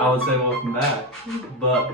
I would say welcome back, but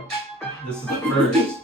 this is the first.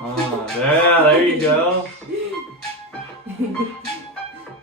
Yeah, there you go.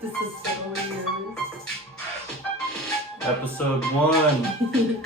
This is so weird. Episode 1,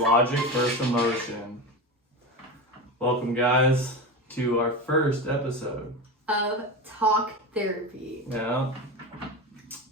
Logic versus Emotion. Welcome, guys, to our first episode Of talk therapy. Yeah.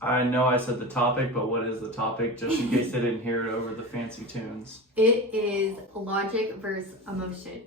I know I said the topic, but what is the topic? Just in case they didn't hear it over the fancy tunes. It is logic versus emotion.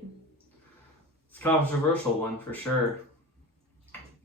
It's a controversial one for sure.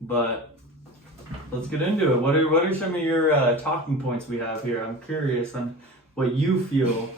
But let's get into it. What are some of your talking points we have here? I'm curious on what you feel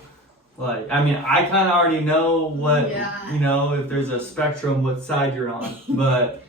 like. I mean, I kind of already know what, if there's a spectrum, what side you're on. But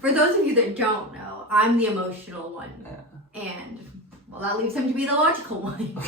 for those of you that don't know, I'm the emotional one. Yeah. And, well, that leaves him to be the logical one.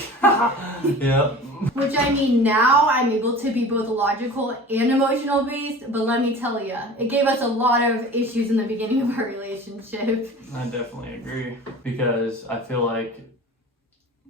Yep. Which, I mean, now I'm able to be both logical and emotional based, but let me tell you, it gave us a lot of issues in the beginning of our relationship. I definitely agree, because I feel like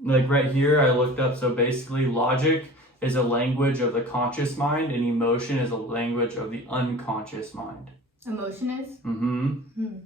right here I looked up, so basically logic is a language of the conscious mind and emotion is a language of the unconscious mind. Emotion is? Mm-hmm.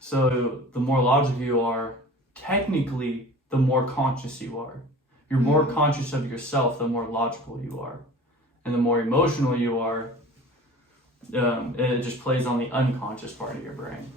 So the more logical you are, technically the more conscious you are. You're more conscious of yourself, the more logical you are. And the more emotional you are, it just plays on the unconscious part of your brain.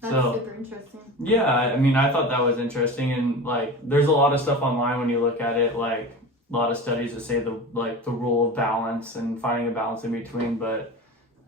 That's super interesting. Yeah, I mean, I thought that was interesting, and there's a lot of stuff online when you look at it, a lot of studies that say the rule of balance and finding a balance in between, but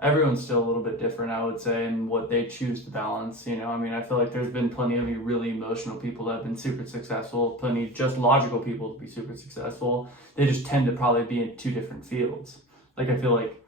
everyone's still a little bit different, I would say, in what they choose to balance. I mean, I feel like there's been plenty of really emotional people that have been super successful, plenty just logical people to be super successful. They just tend to probably be in two different fields. I feel like,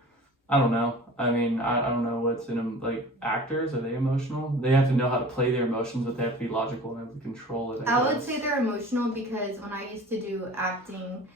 I don't know. I mean, I don't know what's in them. Actors, are they emotional? They have to know how to play their emotions, but they have to be logical and have to control it. I would say they're emotional because when I used to do acting,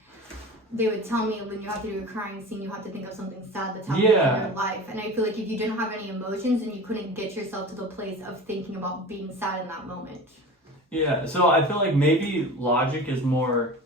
they would tell me when you have to do a crying scene, you have to think of something sad that's happening in your life. And I feel like if you didn't have any emotions, then you couldn't get yourself to the place of thinking about being sad in that moment. Yeah, so I feel like maybe logic is more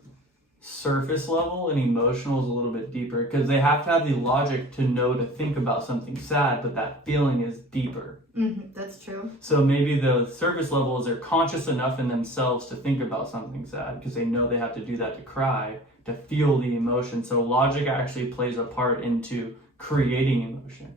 surface level and emotional is a little bit deeper, because they have to have the logic to know to think about something sad, but that feeling is deeper. That's true. So maybe the surface level is they're conscious enough in themselves to think about something sad because they know they have to do that to cry, to feel the emotion. So logic actually plays a part into creating emotion.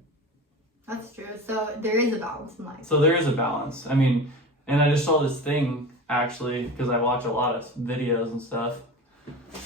That's true. So there is a balance in life. So there is a balance. I mean, and I just saw this thing actually, because I watch a lot of videos and stuff,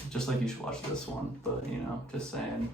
just like you should watch this one, but just saying.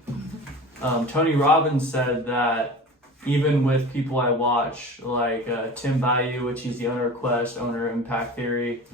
Tony Robbins said that even with people I watch, Tim Bayou, which he's the owner of Quest, owner of Impact Theory,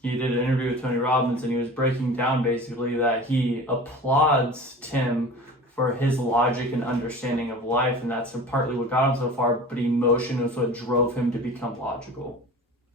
he did an interview with Tony Robbins, and he was breaking down basically that he applauds Tim for his logic and understanding of life, and that's partly what got him so far, but emotion was what drove him to become logical.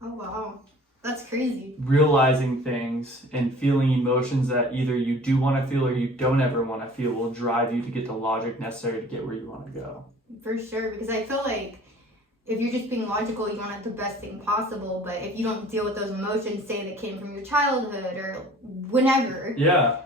Oh, wow. That's crazy. Realizing things and feeling emotions that either you do want to feel or you don't ever want to feel will drive you to get the logic necessary to get where you want to go. For sure, because I feel like if you're just being logical, you want the best thing possible, but if you don't deal with those emotions, say that came from your childhood or whenever,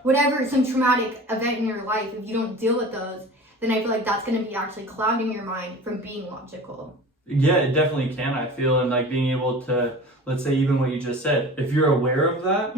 whatever, some traumatic event in your life, if you don't deal with those, then I feel like that's going to be actually clouding your mind from being logical. Yeah, it definitely can, I feel, and being able to, let's say even what you just said, if you're aware of that,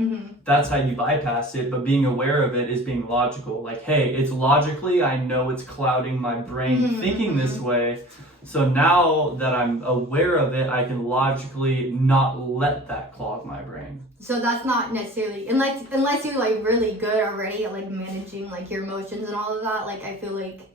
that's how you bypass it, but being aware of it is being logical. Hey, it's logically, I know it's clouding my brain thinking this way, so now that I'm aware of it, I can logically not let that clog my brain. So that's not necessarily, unless you're really good already at managing your emotions and all of that, I feel like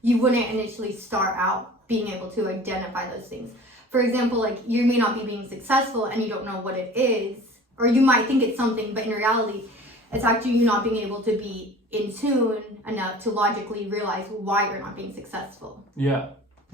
you wouldn't initially start out being able to identify those things. For example, you may not be being successful and you don't know what it is, or you might think it's something, but in reality, it's actually you not being able to be in tune enough to logically realize why you're not being successful. Yeah.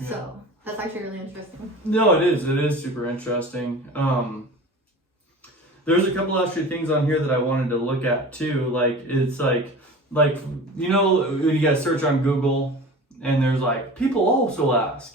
So that's actually really interesting. No, it is super interesting. There's a couple extra things on here that I wanted to look at too. It's when you guys search on Google, and there's people also ask,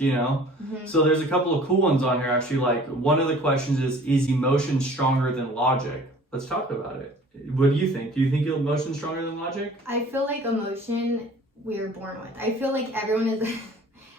So there's a couple of cool ones on here actually. One of the questions is emotion stronger than logic? Let's talk about it. What do you think? Do you think emotion's stronger than logic? I feel like emotion we are born with. I feel like everyone is.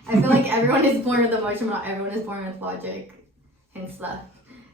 I feel like everyone is born with emotion, but not everyone is born with logic. Hence the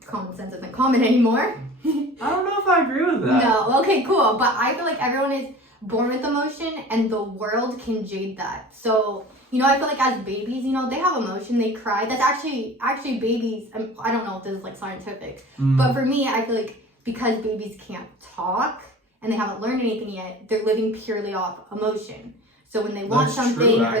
common sense isn't common anymore. I don't know if I agree with that. No, okay, cool. But I feel like everyone is born with emotion, and the world can jade that. So, I feel like as babies, they have emotion, they cry. That's actually babies. I don't know if this is like scientific, but for me, I feel like because babies can't talk and they haven't learned anything yet, they're living purely off emotion. So when they want something or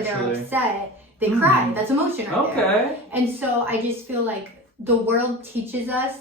they're upset, they cry. That's emotion right there. And so I just feel like the world teaches us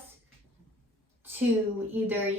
to either,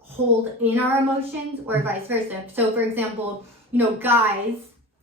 hold in our emotions or vice versa. So for example, guys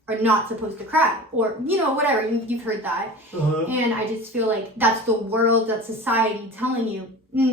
are not supposed to cry or, whatever, you've heard that. And I just feel like that's the world, that society telling you,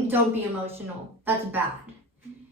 don't be emotional. That's bad.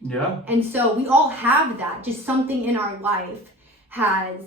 Yeah. And so we all have that. Just something in our life has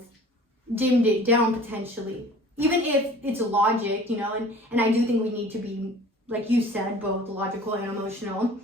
dimmed it down potentially. Even if it's logic, and I do think we need to be, like you said, both logical and emotional.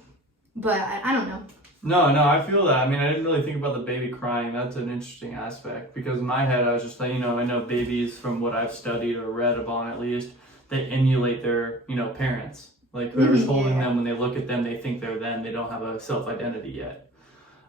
But I don't know. No, I feel that. I mean, I didn't really think about the baby crying. That's an interesting aspect because in my head, I was just like, I know babies from what I've studied or read upon at least, they emulate their, parents. Like whoever's holding them, when they look at them, they think they're them. They don't have a self-identity yet.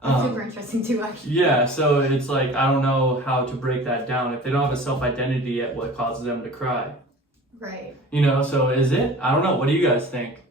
That's super interesting too, actually. Yeah, so it's like, I don't know how to break that down. If they don't have a self-identity yet, what causes them to cry? Right. So is it? I don't know. What do you guys think?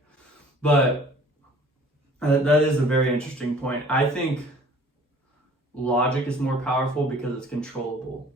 But that is a very interesting point. I think logic is more powerful because it's controllable.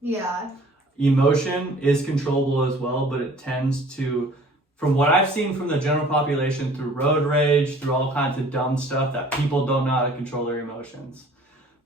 Yeah. Emotion is controllable as well, but it tends to, from what I've seen from the general population through road rage, through all kinds of dumb stuff, that people don't know how to control their emotions.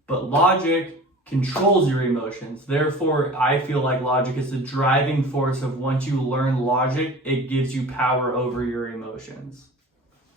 But logic controls your emotions. Therefore, I feel like logic is the driving force of once you learn logic, it gives you power over your emotions.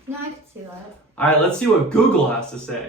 No, I could see that. All right, let's see what Google has to say.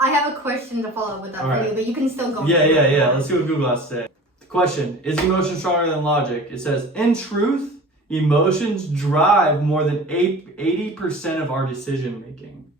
I have a question to follow up with that for you, but you can still go. Yeah. Let's see what Google has to say. The question, is emotion stronger than logic? It says, in truth, emotions drive more than 80% of our decision making.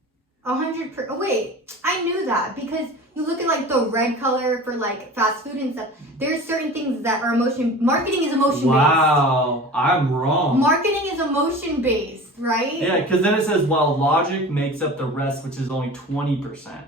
100%. Wait, I knew that because you look at like the red color for like fast food and stuff. There's certain things that are emotion. Marketing is emotion based. Wow, I'm wrong. Marketing is emotion based, right? Yeah, because then it says while logic makes up the rest, which is only 20%.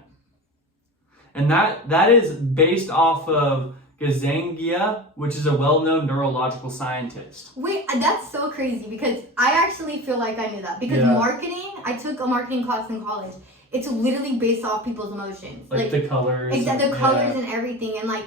And that is based off of Gazzaniga, which is a well-known neurological scientist. Wait, that's so crazy because I actually feel like I knew that. Because marketing, I took a marketing class in college. It's literally based off people's emotions. Like the colors. Exactly, the colors and everything. And like,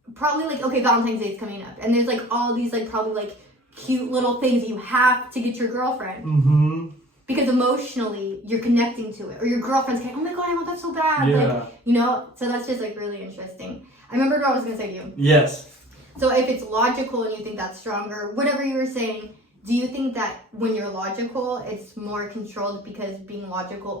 probably like, okay, Valentine's Day is coming up. And there's like all these like probably like cute little things you have to get your girlfriend. Mm-hmm. Because emotionally, you're connecting to it. Or your girlfriend's saying, oh my God, I want that so bad. Yeah. Like, so that's just like really interesting. I remembered what I was going to say to you. Yes. So if it's logical and you think that's stronger, whatever you were saying, do you think that when you're logical, it's more controlled because being logical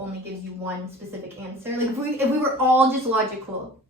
only gives you one specific answer? Like if we were all just logical,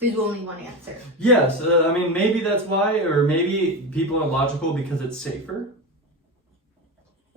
there's only one answer. Yes. I mean, maybe that's why, or maybe people are logical because it's safer.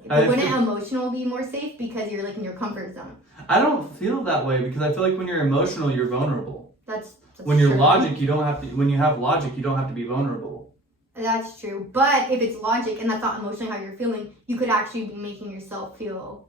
But wouldn't emotional be more safe because you're like in your comfort zone? I don't feel that way because I feel like when you're emotional, you're vulnerable. That's when you're true. logic, you don't have to. When you have logic, you don't have to be vulnerable. That's true. But if it's logic and that's not emotionally how you're feeling, you could actually be making yourself feel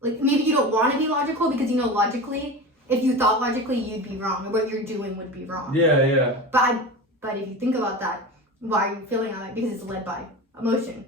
like maybe you don't want to be logical because logically, if you thought logically, you'd be wrong or what you're doing would be wrong. Yeah. But if you think about that, why are you feeling that way? Because it's led by emotion.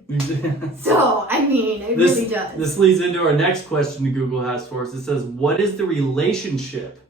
So, I mean, it really does. This leads into our next question that Google has for us. It says, what is the relationship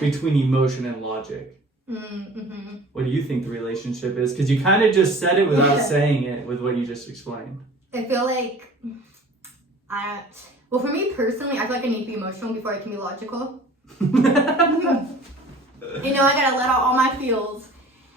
between emotion and logic? Mm-hmm. What do you think the relationship is? Because you kind of just said it without saying it with what you just explained. I feel like, well, for me personally, I feel like I need to be emotional before I can be logical. I gotta let out all my feels.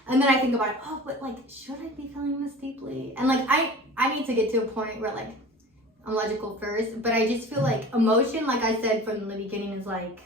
And then I think about it, but like, should I be feeling this deeply? And like, I need to get to a point where like, I'm logical first, but I just feel like emotion, like I said from the beginning, is like,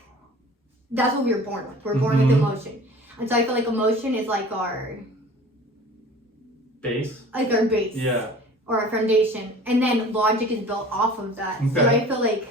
that's what we were born with. We're born with emotion. And so I feel like emotion is like our base. Like our base. Yeah. Or our foundation. And then logic is built off of that. Okay. So I feel like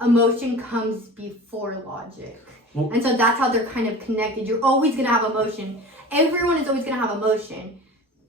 emotion comes before logic. Well- And so that's how they're kind of connected. You're always going to have emotion. Everyone is always going to have emotion.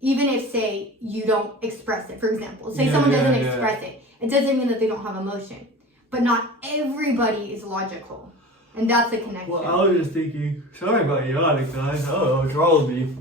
Even if, say, you don't express it. For example, say someone doesn't express it. It doesn't mean that they don't have emotion. But not everybody is logical. And that's the connection. Well, I was just thinking, sorry about yawning, guys. Oh, what's wrong with me?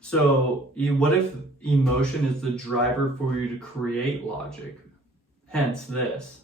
So what if emotion is the driver for you to create logic? Hence this.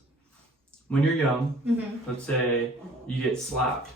When you're young, let's say you get slapped.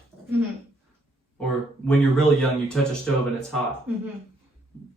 Or when you're really young, you touch a stove and it's hot.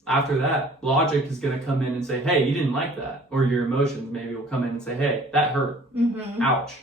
After that, logic is going to come in and say, hey, you didn't like that. Or your emotions maybe will come in and say, hey, that hurt. Ouch.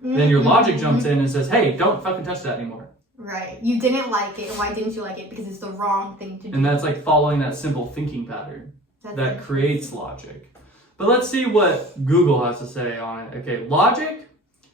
Then your logic jumps in and says, hey, don't fucking touch that anymore. Right. You didn't like it. Why didn't you like it? Because it's the wrong thing to do. And that's like following that simple thinking pattern that creates logic. But let's see what Google has to say on it. Okay, logic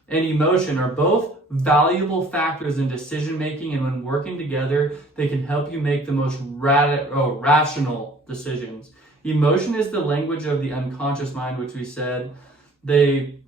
and emotion are both valuable factors in decision making, and when working together, they can help you make the most rational decisions. Emotion is the language of the unconscious mind, which we said. They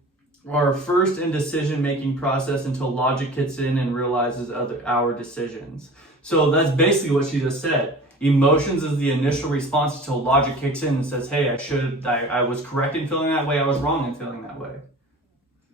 are first in decision making process until logic kicks in and realizes our decisions. So that's basically what she just said. Emotions is the initial response until logic kicks in and says, hey, I was correct in feeling that way, I was wrong in feeling that way.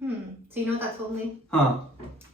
So you know what that told me? Huh.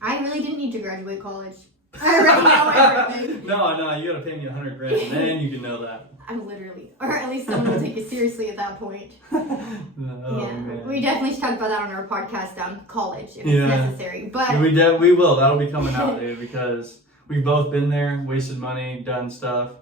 I really didn't need to graduate college. I already know everything. No, you gotta pay me $100,000 and then you can know that. I'm literally, or at least someone will take it seriously at that point. Man. We definitely should talk about that on our podcast down college if it's necessary. But we will. That'll be coming out, dude, because we've both been there, wasted money, done stuff.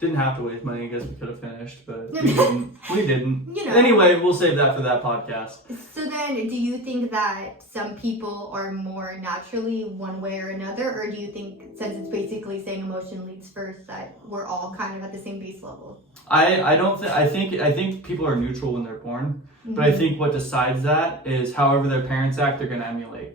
Didn't have to waste money because we could have finished, but we didn't. We didn't. You know. Anyway, we'll save that for that podcast. So then, do you think that some people are more naturally one way or another, or do you think, since it's basically saying emotion leads first, that we're all kind of at the same base level? I don't think. I think people are neutral when they're born, but I think what decides that is however their parents act, they're gonna emulate.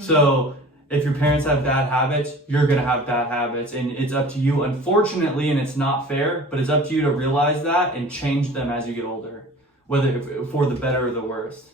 So if your parents have bad habits, you're going to have bad habits, and it's up to you, unfortunately, and it's not fair, but it's up to you to realize that and change them as you get older, whether for the better or the worse.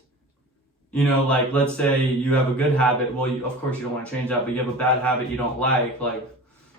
You know, like, let's say you have a good habit. Well, of course you don't want to change that, but you have a bad habit you don't like,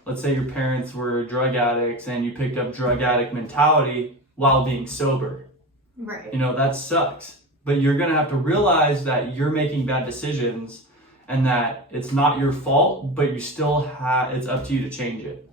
let's say your parents were drug addicts and you picked up drug addict mentality while being sober. Right. You know, that sucks. But you're going to have to realize that you're making bad decisions and that it's not your fault, but you still it's up to you to change it.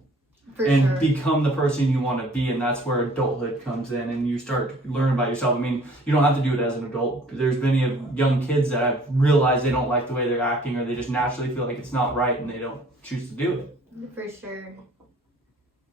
And become the person you want to be. And that's where adulthood comes in and you start learning about yourself. I mean, you don't have to do it as an adult. There's many of young kids that have realized they don't like the way they're acting, or they just naturally feel like it's not right and they don't choose to do it. For sure.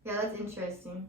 Yeah, that's interesting.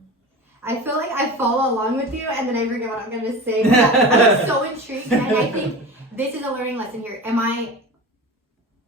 I feel like I follow along with you and then I forget what I'm going to say. I'm so intrigued, and I think this is a learning lesson here. Am I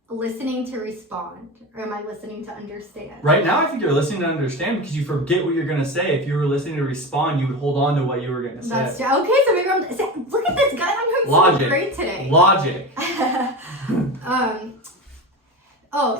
listening to respond, or am I listening to understand? Right now, I think you're listening to understand because you forget what you're going to say. If you were listening to respond, you would hold on to what you were going to say. That's true. Okay, so maybe look at this guy. I'm doing so great today. Logic.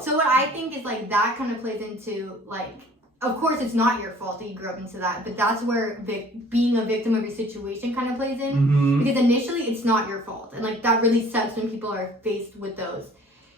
So what I think is like that kind of plays into like, of course it's not your fault that you grew up into that, but that's where being a victim of your situation kind of plays in. Because initially it's not your fault, and like that really sucks when people are faced with those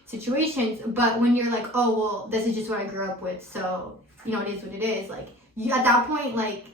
situations. But when you're like, oh well, this is just what I grew up with, so you know it is what it is, like you, at that point, like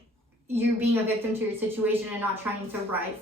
you're being a victim to your situation and not trying to rise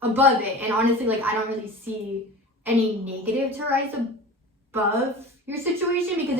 above it. And honestly, like I don't really see any negative to rise above your situation, because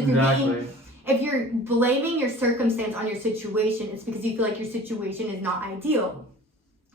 if you're blaming your circumstance on your situation, it's because you feel like your situation is not ideal.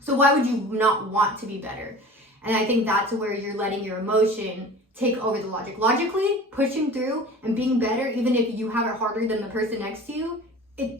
So why would you not want to be better? And I think that's where you're letting your emotion take over the logic. Logically, pushing through and being better, even if you have it harder than the person next to you,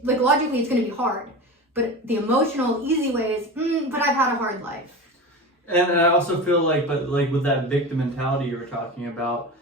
logically it's going to be hard. But the emotional, easy way is, but I've had a hard life. And I also feel like, with that victim mentality you were talking about,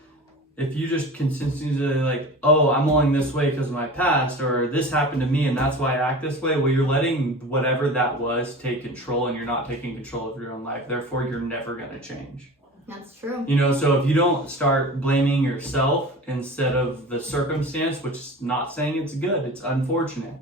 if you just consistently like, oh, I'm only this way because of my past, or this happened to me and that's why I act this way, well, you're letting whatever that was take control, and you're not taking control of your own life. Therefore, you're never going to change. That's true. You know, so if you don't start blaming yourself instead of the circumstance, which is not saying it's good, it's unfortunate,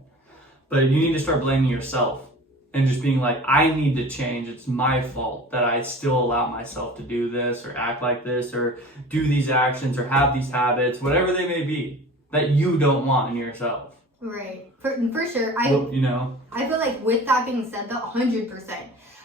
but you need to start blaming yourself. and just being like, I need to change. It's my fault that I still allow myself to do this or act like this or do these actions or have these habits, whatever they may be, that you don't want in yourself. Right. For sure. Well, you know? I feel like with that being said, though, 100%.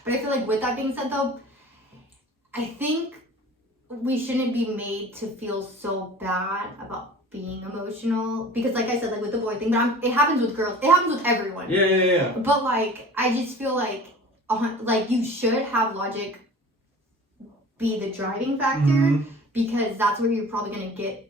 But I feel like with that being said, though, I think we shouldn't be made to feel so bad about being emotional, because like I said, like with the boy thing, but it happens with girls, it happens with everyone. Yeah. But like, I just feel like you should have logic be the driving factor, because that's where you're probably gonna get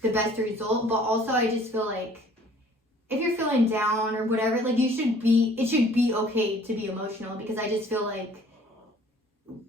the best result. But also, I just feel like if you're feeling down or whatever, like it should be okay to be emotional, because I just feel like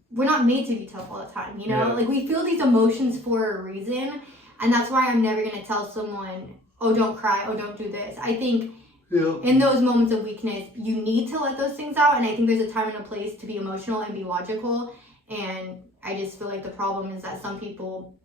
we're not made to be tough all the time, you know? Yeah. Like we feel these emotions for a reason. And that's why I'm never going to tell someone, oh, don't cry, oh, don't do this. I think in those moments of weakness, you need to let those things out. And I think there's a time and a place to be emotional and be logical. And I just feel like the problem is that some people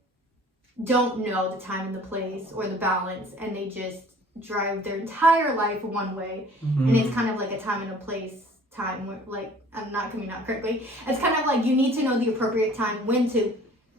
don't know the time and the place or the balance. And they just drive their entire life one way. And it's kind of like a time and a place time where, like, I'm not coming out correctly. It's kind of like you need to know the appropriate time when to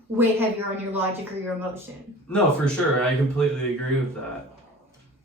weigh heavier on your logic or your emotion. No, for sure. I completely agree with that.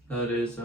That is,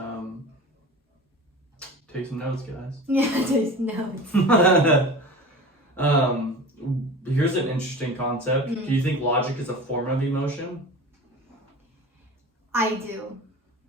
take some notes, guys. Yeah, take notes. Here's an interesting concept. Do you think logic is a form of emotion? I do.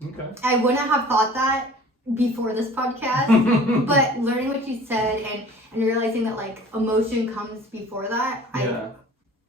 Okay. I wouldn't have thought that before this podcast, but learning what you said and realizing that like emotion comes before that.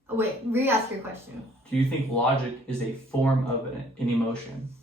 Wait, re-ask your question. Do you think logic is a form of an emotion?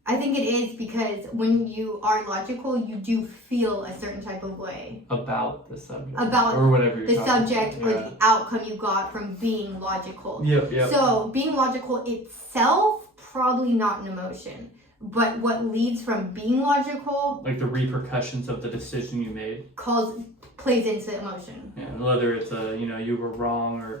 I think it is, because when you are logical, you do feel a certain type of way. About the subject. Or whatever you're the talking subject about. or the outcome you got from being logical. Yep. So being logical itself, probably not an emotion. But what leads from being logical, like the repercussions of the decision you made, plays into emotion. Yeah, whether it's you were wrong or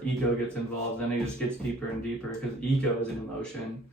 ego gets involved, then it just gets deeper and deeper, because ego is an emotion.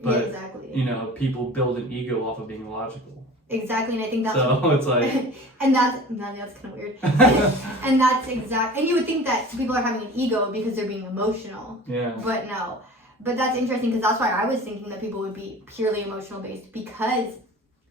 But, yeah, exactly. People build an ego off of being logical. Exactly, and I think that's it's like, and that's kind of weird. And that's and you would think that people are having an ego because they're being emotional. Yeah. But no. But that's interesting, because that's why I was thinking that people would be purely emotional based because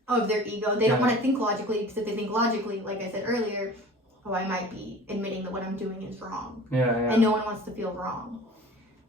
of their ego. They don't want to think logically, because if they think logically, like I said earlier, oh, I might be admitting that what I'm doing is wrong. Yeah. And no one wants to feel wrong.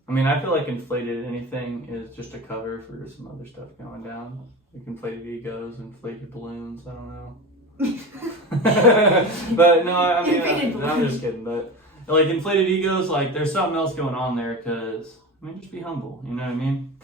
I mean, I feel like inflated anything is just a cover for some other stuff going down. Like inflated egos, inflated balloons, I don't know. But no, I mean, I'm just kidding. But like inflated egos, like there's something else going on there, because just be humble, you know what I mean?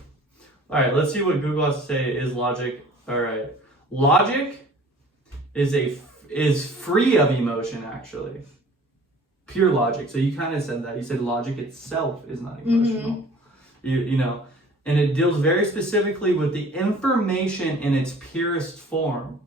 All right, let's see what Google has to say. Is logic, all right. Logic is free of emotion, actually. Pure logic. So you kind of said that. You said logic itself is not emotional. And it deals very specifically with the information in its purest form.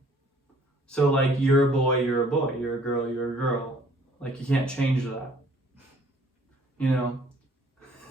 So like, you're a boy, you're a boy. You're a girl. Like, you can't change that.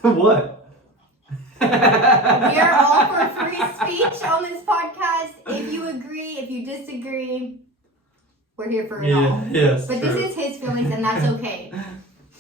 What? We are all for free speech on this podcast. If you agree, if you disagree, we're here for it all. Yes, but true. This is his feelings, and that's okay.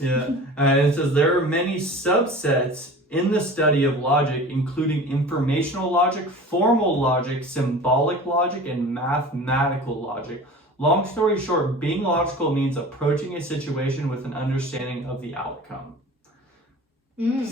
Yeah. And it says there are many subsets in the study of logic, including informational logic, formal logic, symbolic logic, and mathematical logic. Long story short, being logical means approaching a situation with an understanding of the outcome.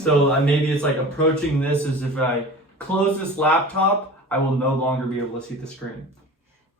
So maybe it's like approaching this as if I close this laptop, I will no longer be able to see the screen.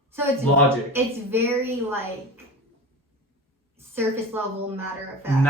So it's logic. It's very like surface level, matter of fact. And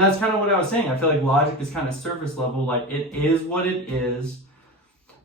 that's kind of what I was saying. I feel like logic is kind of surface level, like it is what it is,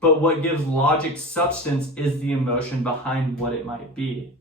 but what gives logic substance is the emotion behind what it might be.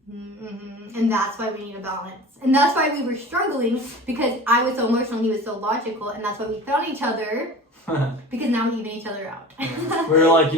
And that's why we need a balance. And that's why we were struggling, because I was so emotional and he was so logical, and that's why we found each other, because now we even each other out. We were like,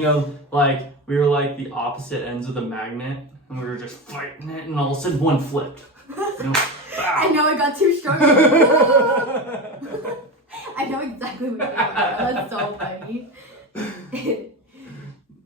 we were like the opposite ends of the magnet, and we were just fighting it, and all of a sudden one flipped. I know I got too strong. I know exactly what you're talking about. That's so funny.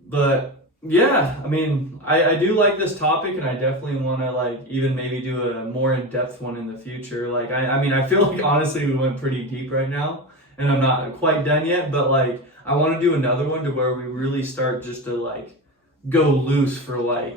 But Yeah, I mean, I do like this topic, and I definitely want to like even maybe do a more in-depth one in the future. Like, I mean, I feel like honestly we went pretty deep right now, and I'm not quite done yet, but like I want to do another one to where we really start just to like go loose for like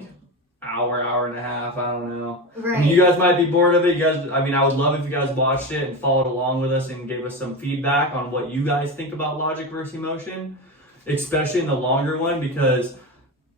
hour and a half. I don't know. I mean, you Right. guys might be bored of it. You guys, I mean, I would love if you guys watched it and followed along with us and gave us some feedback on what you guys think about logic versus emotion, especially in the longer one, because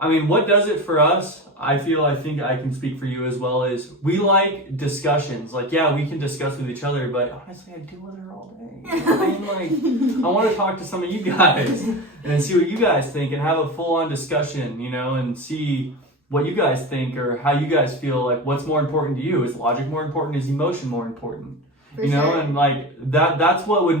I mean, what does it for us? I think I can speak for you as well, is we like discussions. Like, yeah, we can discuss with each other, but honestly, I deal with her all day. You know what I mean? Like, I want to talk to some of you guys and see what you guys think and have a full-on discussion, you know, and see what you guys think or how you guys feel. Like, what's more important to you? Is logic more important? Is emotion more important? For You know, sure. and like that's what would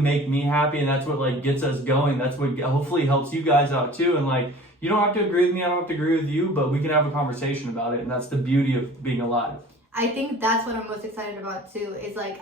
make me happy, and that's what like gets us going. That's what hopefully helps you guys out too. And like, you don't have to agree with me, I don't have to agree with you, but we can have a conversation about it, and that's the beauty of being alive. I think that's what I'm most excited about too. Is like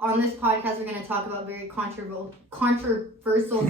on this podcast we're gonna talk about very controversial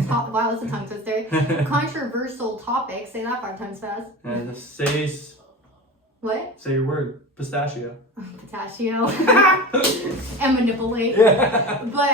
topic. Wow, that's a tongue twister. Controversial topics. Say that 5 times fast. And What? say your word, pistachio. Pistachio. And manipulate. Yeah. But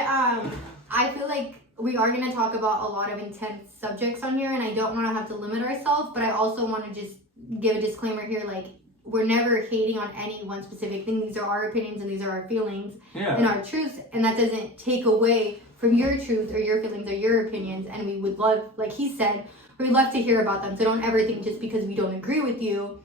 I feel like we are going to talk about a lot of intense subjects on here, and I don't want to have to limit ourselves, but I also want to just give a disclaimer here, like, we're never hating on any one specific thing. These are our opinions and these are our feelings and our truths, and that doesn't take away from your truth or your feelings or your opinions, and we would love, like he said, we'd love to hear about them. So don't ever think just because we don't agree with you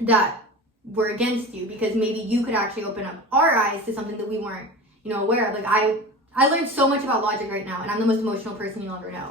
that we're against you, because maybe you could actually open up our eyes to something that we weren't, aware of. Like I learned so much about logic right now, and I'm the most emotional person you'll ever know.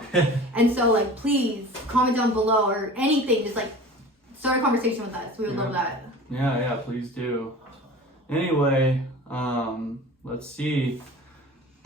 And so, like, please comment down below or anything. Just like start a conversation with us. We would love that. Yeah, please do. Anyway, let's see.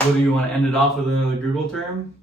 What do you want to end it off with, another Google term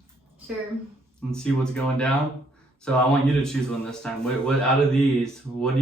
Sure. and see what's going down? So I want you to choose one this time. What out of these? What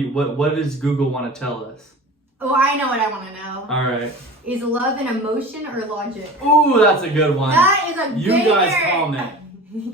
does Google want to tell us? Oh, I know what I want to know. All right. Is love an emotion or logic? Ooh, that's a good one. That is a You banger. guys comment.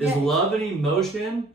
Is Yes. love an emotion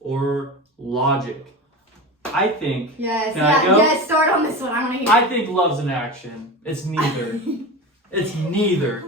or logic? I think. Yes, Can I go? yes, start on this one. I want to hear. I think love's an action. It's neither. It's neither.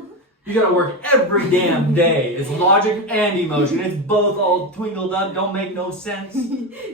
You gotta work every damn day. It's logic and emotion. It's both all twinkled up. Don't make no sense.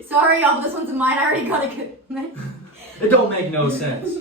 Sorry, y'all, but this one's mine. I already got it. It don't make no sense.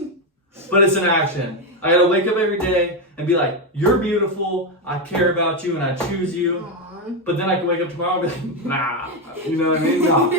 But it's an action. I gotta wake up every day and be like, you're beautiful. I care about you and I choose you. Aw. But then I can wake up tomorrow and be like, nah. You know what I mean? No.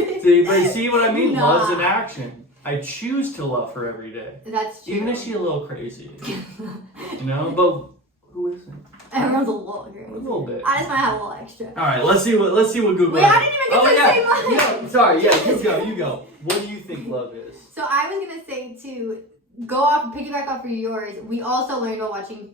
See what I mean? Nah. Love's an action. I choose to love her every day. That's true. Even if she's a little crazy. You know? But who isn't? Everyone's a little crazy. A little bit. I just might have a little extra. All right, let's see what Google. Wait, I didn't even get to yeah. say mine. Yeah, sorry. Yeah, you go. What do you think love is? So I was gonna say to go off, piggyback off of yours. We also learned while watching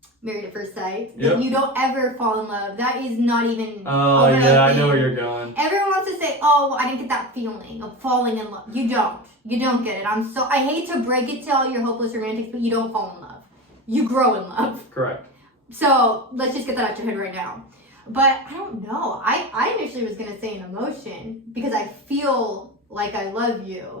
Married at First Sight that Yep. you don't ever fall in love. That is not even. Oh a real yeah, I thing. know where you're going. Everyone wants to say, "Oh, I didn't get that feeling of falling in love." You don't. You don't get it. I hate to break it to all your hopeless romantics, but you don't fall in love. You grow in love. Correct. So let's just get that out your head right now. But I don't know. I initially was gonna say an emotion because I feel like I love you,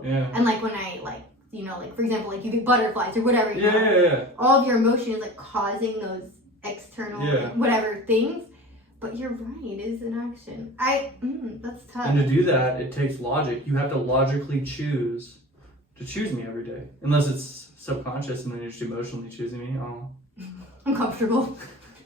Yeah. and like when I like for example, like you get butterflies or whatever. You know, Yeah. all of your emotion is like causing those external Yeah. whatever things. But you're right. It is an action. That's tough. And to do that, it takes logic. You have to logically choose to choose me every day, unless it's subconscious and then you're just emotionally choosing me. Oh. I'm comfortable.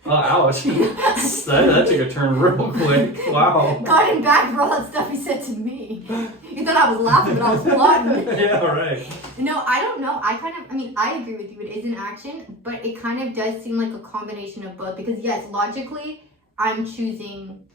Oh, ouch. that took a turn real quick. Wow. Got him back for all that stuff he said to me. You thought I was laughing, but I was plotting. Yeah, right. No, I don't know. I agree with you. It is an action, but it kind of does seem like a combination of both. Because yes, logically, I'm choosing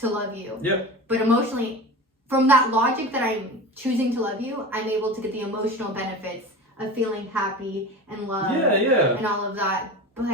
to love you. Yep. But emotionally, from that logic that I'm choosing to love you, I'm able to get the emotional benefits of feeling happy and love Yeah. and all of that. But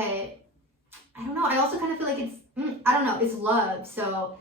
I don't know. I also kind of feel like it's love. So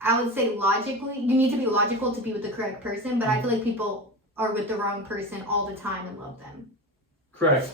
I would say logically, you need to be logical to be with the correct person. But I feel like people are with the wrong person all the time and love them. Correct.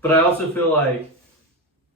But I also feel like,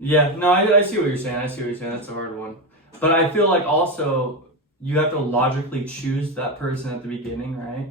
I see what you're saying. That's a hard one. But I feel like also you have to logically choose that person at the beginning, right?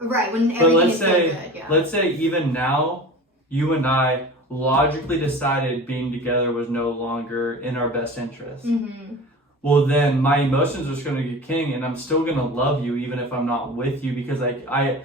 Right, when But everything let's is so say, good, yeah. let's say even now, you and I logically decided being together was no longer in our best interest. Mm-hmm. Well, then my emotions are just going to get king, and I'm still going to love you even if I'm not with you, because I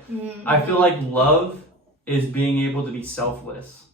feel like love is being able to be selfless.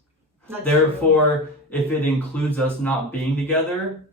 That's Therefore, if it includes us not being together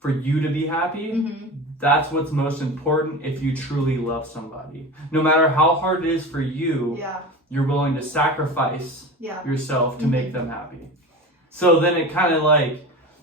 for you to be happy, mm-hmm. that's what's most important if you truly love somebody. No matter how hard it is for you, Yeah. you're willing to sacrifice Yeah. yourself to make them happy. So then it kind of like,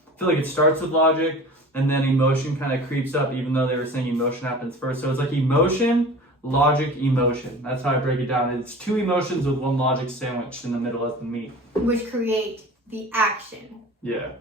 I feel like it starts with logic and then emotion kind of creeps up, even though they were saying emotion happens first. So it's like emotion, logic, emotion. That's how I break it down. It's two emotions with one logic sandwiched in the middle as the meat. Which create the action. Yeah.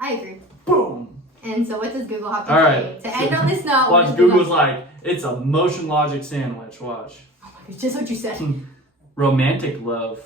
I agree. Boom. And so what does Google have to All say? right. To end on this note, what Watch, does Google Google's like, it's a motion logic sandwich. Watch. Oh my gosh, just what you said. Romantic love,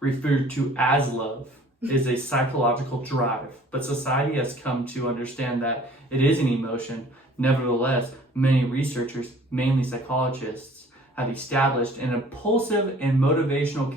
referred to as love, is a psychological drive, but society has come to understand that it is an emotion. Nevertheless, many researchers, mainly psychologists, have established an impulsive and motivational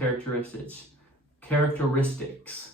characteristics,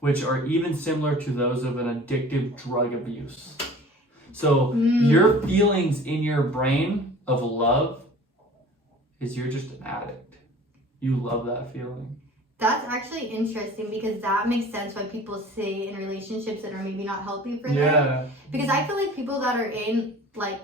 which are even similar to those of an addictive drug abuse. So your feelings in your brain of love is you're just an addict. You love that feeling. That's actually interesting because that makes sense why people stay in relationships that are maybe not healthy for them. Yeah. Because I feel like people that are in like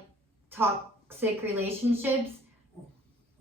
toxic relationships,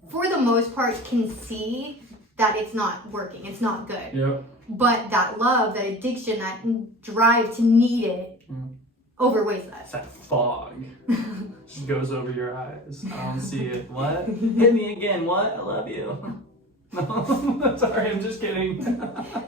for the most part, can see that it's not working, it's not good. Yep. But that love, that addiction, that drive to need it overweighs that. It's that fog. Just goes over your eyes. I don't see it. What? Hit me again. What? I love you. No, sorry, I'm just kidding.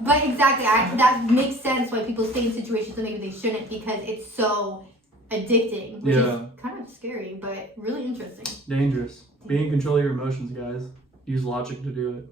But exactly, that makes sense why people stay in situations that maybe they shouldn't because it's so addicting, which is kind of scary, but really interesting. Dangerous. Be in control of your emotions, guys. Use logic to do it.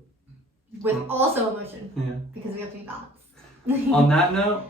With also emotion, Yeah. because we have to be balanced. On that note,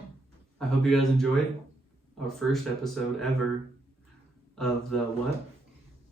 I hope you guys enjoyed our first episode ever of the what?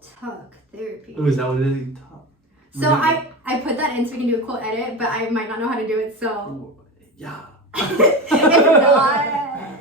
Talk therapy. Oh, is that what it is? Talk. So I put that in so we can do a cool edit, but I might not know how to do it, so. Yeah. If not, I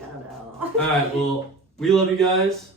don't know. Alright, well, we love you guys.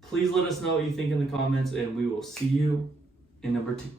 Please let us know what you think in the comments, and we will see you in number 2.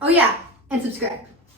Oh yeah, and subscribe.